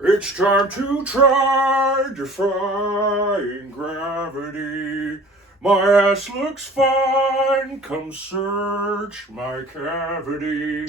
It's time to try defying gravity. My ass looks fine, come search my cavity.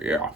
Yeah.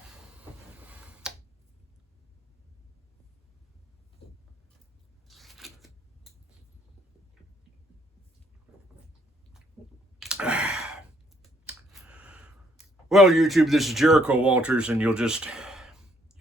Well, YouTube, this is Jericho Walters, and you'll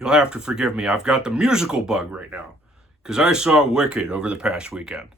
have to forgive me. I've got the musical bug right now because I saw Wicked over the past weekend.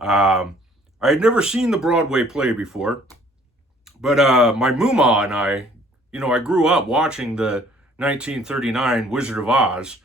I had never seen the Broadway play before, but my Mooma and I grew up watching the 1939 Wizard of Oz.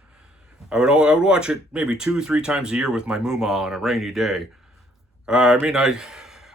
I would watch it maybe 2-3 times a year with my Mooma on a rainy day. I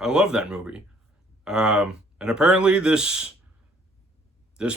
love that movie. And apparently this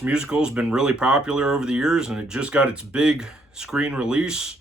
musical's been really popular over the years, and it just got its big screen release,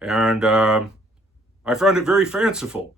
and I found it very fanciful.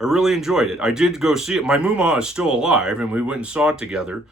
I really enjoyed it. I did go see it. My Mooma is still alive, and we went and saw it together.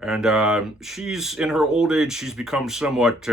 And she's, in her old age, she's become somewhat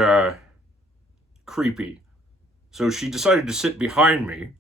creepy. So she decided to sit behind me,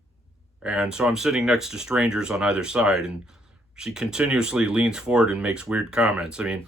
and so I'm sitting next to strangers on either side, and she continuously leans forward and makes weird comments. I mean,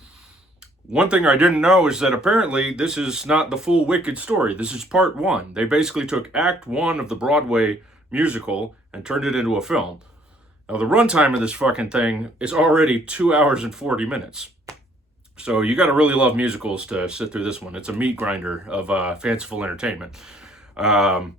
one thing I didn't know is that apparently this is not the full Wicked story. This is part one. They basically took Act 1 of the Broadway musical and turned it into a film. Now, the runtime of this fucking thing is already 2 hours and 40 minutes. So you got to really love musicals to sit through this one. It's a meat grinder of fanciful entertainment. And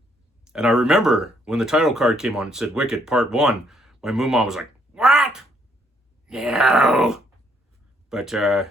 I remember when the title card came on, it said Wicked Part 1. My Mooma was like, "What? No." But I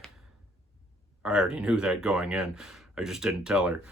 already knew that going in. I just didn't tell her.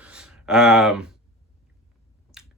And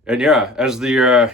yeah, as the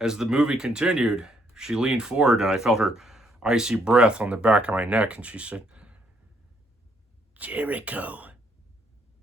movie continued, she leaned forward and I felt her icy breath on the back of my neck, and she said, "Jericho,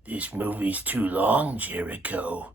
this movie's too long, Jericho.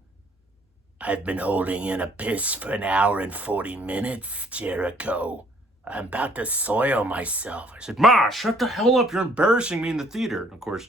I've been holding in a piss for 1 hour and 40 minutes, Jericho. I'm about to soil myself." I said, "Ma, shut the hell up. You're embarrassing me in the theater." And of course,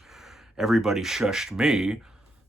everybody shushed me,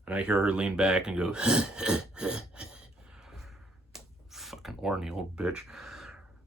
and I hear her lean back and go, fucking orny old bitch.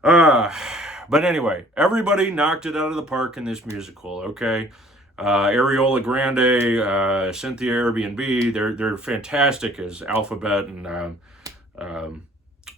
But anyway, everybody knocked it out of the park in this musical, okay? Ariola Grande, Cynthia Airbnb, they're fantastic as Alphabet and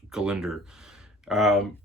Galinder.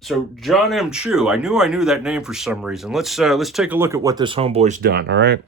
So Jon M. I knew that name for some reason. Let's take a look at what this homeboy's done, all right?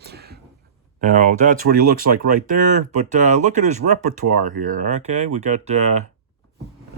Now, that's what he looks like right there, but look at his repertoire here, okay? We got, oh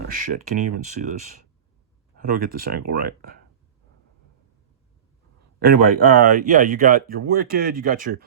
shit, can you even see this? How do I get this angle right? Anyway, yeah, you got your Wicked, you got your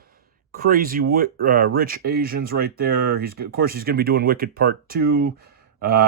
crazy rich Asians right there. Of course, he's going to be doing Wicked Part 2.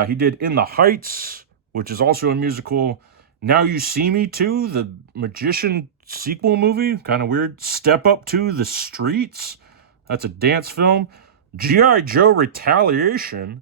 He did In the Heights, which is also a musical. Now You See Me Too, the magician sequel movie, kind of weird. Step Up to the Streets, that's a dance film. G.I. Joe Retaliation,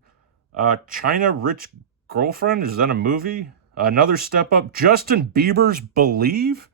China Rich Girlfriend, is that a movie? Another Step Up. Justin Bieber's Believe,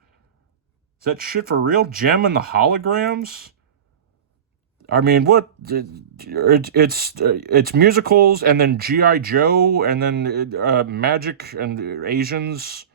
is that shit for real? Gem and the Holograms. I mean, what? It's musicals, and then G.I. Joe, and then magic and Asians.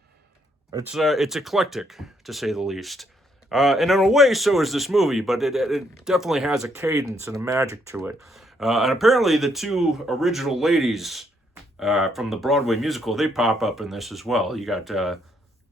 It's eclectic, to say the least. And in a way, so is this movie, but it definitely has a cadence and a magic to it. And apparently the two original ladies from the Broadway musical, they pop up in this as well. You got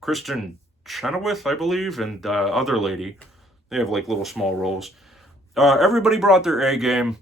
Kristen Chenoweth, I believe, and other lady. They have like little small roles. Everybody brought their A game.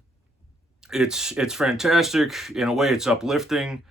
It's fantastic. In a way, it's uplifting.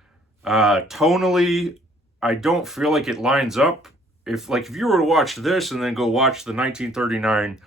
Tonally, I don't feel like it lines up. If you were to watch this and then go watch the 1939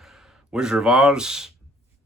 Wizard of Oz,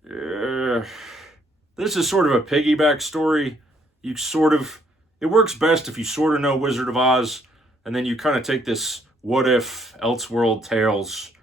this is sort of a piggyback story. It works best if you sort of know Wizard of Oz, and then you kind of take this what if Elseworld tales,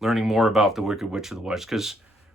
learning more about the Wicked Witch of the West, because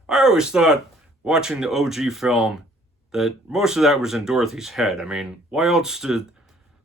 I always thought, watching the OG film, that most of that was in Dorothy's head. I mean, why else did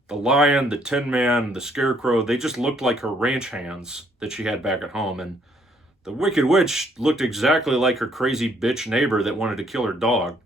The lion, the Tin Man, the Scarecrow, they just looked like her ranch hands that she had back at home. And the Wicked Witch looked exactly like her crazy bitch neighbor that wanted to kill her dog.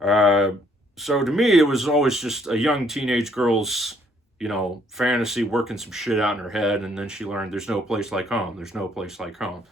So to me, it was always just a young teenage girl's, fantasy working some shit out in her head, and then she learned there's no place like home. There's no place like home.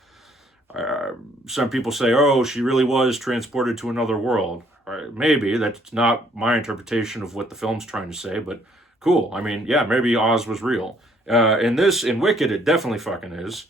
Some people say, oh, she really was transported to another world. Maybe. That's not my interpretation of what the film's trying to say, but cool. I mean, yeah, maybe Oz was real. In Wicked, it definitely fucking is.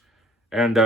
And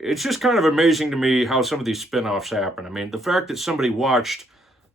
it's just kind of amazing to me how some of these spin-offs happen. I mean, the fact that somebody watched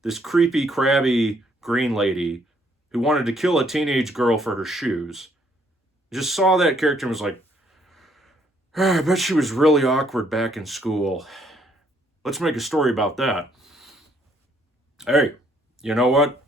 this creepy, crabby green lady who wanted to kill a teenage girl for her shoes, just saw that character and was like, I bet she was really awkward back in school. Let's make a story about that. Hey, you know what?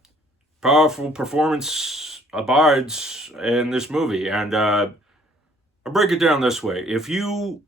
Powerful performance abides in this movie. And I'll break it down this way. If you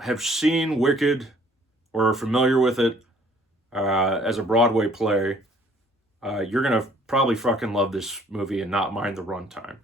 have seen Wicked or are familiar with it as a Broadway play, you're going to probably fucking love this movie and not mind the runtime.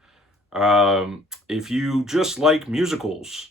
If you just like musicals,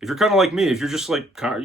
if you're kind of like me, if you're just like, I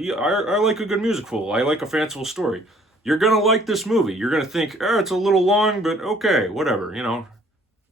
like a good musical, I like a fanciful story, you're going to like this movie. You're going to think, it's a little long, but okay, whatever,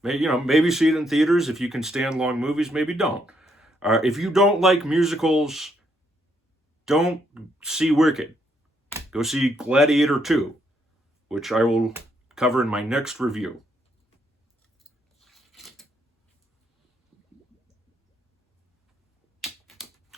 maybe see it in theaters. If you can stand long movies, maybe don't. If you don't like musicals, don't see Wicked. Go see Gladiator 2, which I will cover in my next review.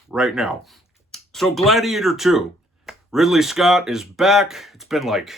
Right now. So Gladiator 2. Ridley Scott is back. It's been like,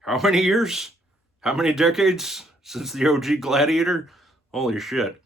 how many years? How many decades since the OG Gladiator? Holy shit.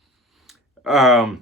But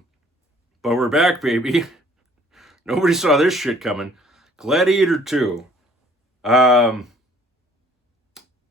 we're back, baby. Nobody saw this shit coming. Gladiator 2.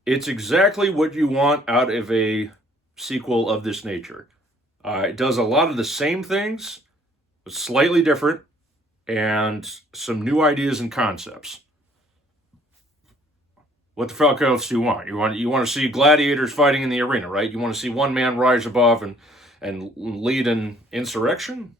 It's exactly what you want out of a sequel of this nature. It does a lot of the same things, but slightly different, and some new ideas and concepts. What the fuck else do you want? You want to see gladiators fighting in the arena, right? You want to see one man rise above and lead an insurrection,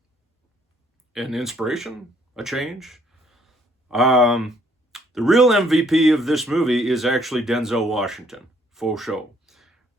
an inspiration, a change. The real MVP of this movie is actually Denzel Washington, for sure.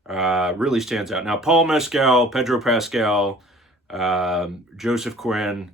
Really stands out. Now, Paul Mescal, Pedro Pascal, Joseph Quinn,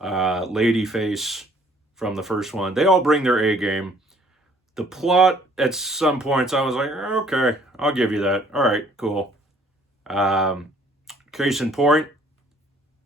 Ladyface from the first one, they all bring their A game. The plot, at some points, I was like, okay, I'll give you that. All right, cool. Case in point,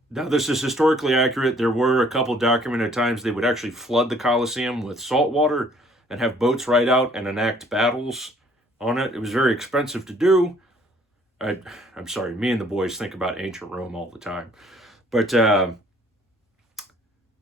now this is historically accurate. There were a couple documented times they would actually flood the Colosseum with salt water and have boats ride out and enact battles on it. It was very expensive to do. I'm sorry, me and the boys think about ancient Rome all the time. But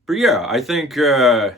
yeah, I think the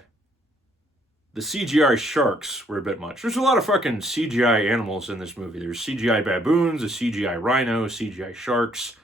CGI sharks were a bit much. There's a lot of fucking CGI animals in this movie. There's CGI baboons, a CGI rhino, CGI sharks.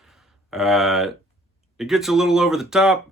It gets a little over the top,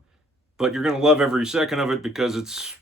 but you're going to love every second of it because it's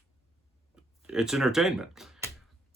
entertainment.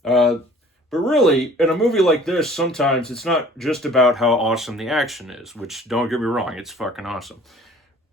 But really, in a movie like this, sometimes it's not just about how awesome the action is, which, don't get me wrong, it's fucking awesome.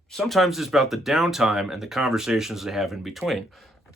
Sometimes it's about the downtime and the conversations they have in between.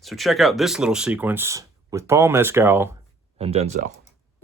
So check out this little sequence with Paul Mescal and Denzel.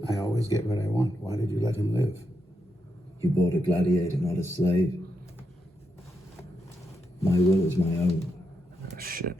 I always get what I want. Why did you let him live? You bought a gladiator, not a slave. My will is my own. Oh, shit.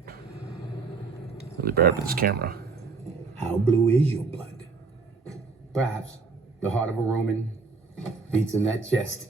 Really bad with this camera. How blue is your blood? Perhaps the heart of a Roman beats in that chest.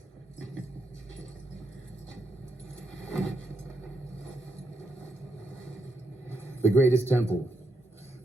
The greatest temple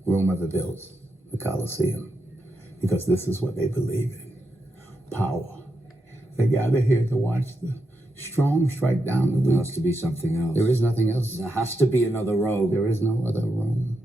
Rome ever built, the Colosseum, because this is what they believe in. Power. They gather here to watch the strong strike down the weak. There has to be something else. There is nothing else. There has to be another Rome. There is no other Rome.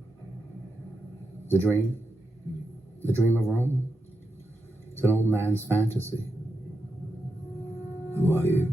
The dream? The dream of Rome? It's an old man's fantasy. Who are you?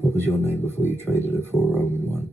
What was your name before you traded it for a Roman one?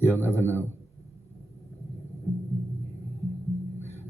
You'll never know.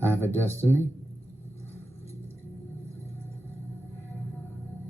I have a destiny,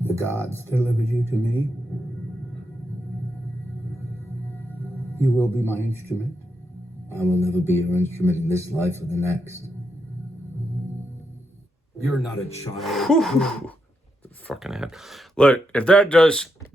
The gods delivered you to me. You will be my instrument. I will never be your instrument in this life or the next. You're not a child. Fucking head. Look, if that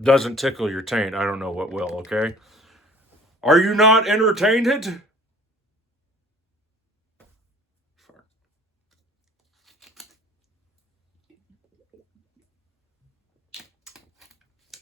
doesn't tickle your taint, I don't know what will, okay? Are you not entertained?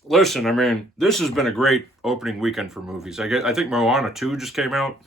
Listen, I mean, this has been a great opening weekend for movies. I think Moana 2 just came out.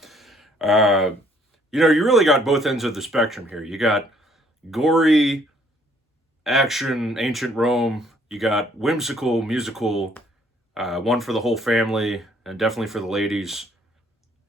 You know, you really got both ends of the spectrum here. You got gory action, ancient Rome. You got whimsical, musical, one for the whole family, and definitely for the ladies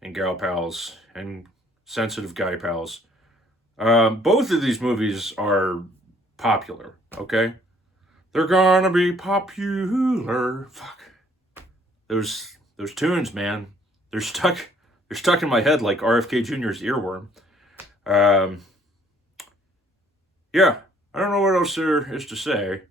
and gal pals and sensitive guy pals. Both of these movies are popular, okay? They're gonna be popular. Fuck. Those tunes, man. They're stuck in my head like RFK Jr.'s earworm. Yeah, I don't know what else there is to say.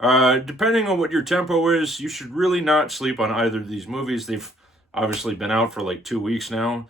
Depending on what your tempo is, you should really not sleep on either of these movies. They've obviously been out for like 2 weeks now.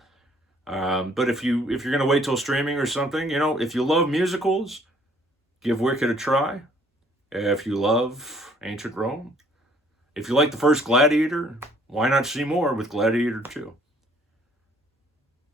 But if you're gonna wait till streaming or something, you know, if you love musicals, give Wicked a try. If you love Ancient Rome, if you like the first Gladiator, why not see more with Gladiator 2?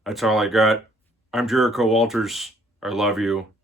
That's all I got. I'm Jericho Walters. I love you.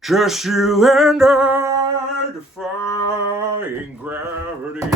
Just you and I defying gravity.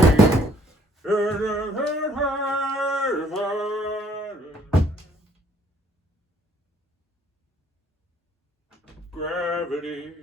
Gravity.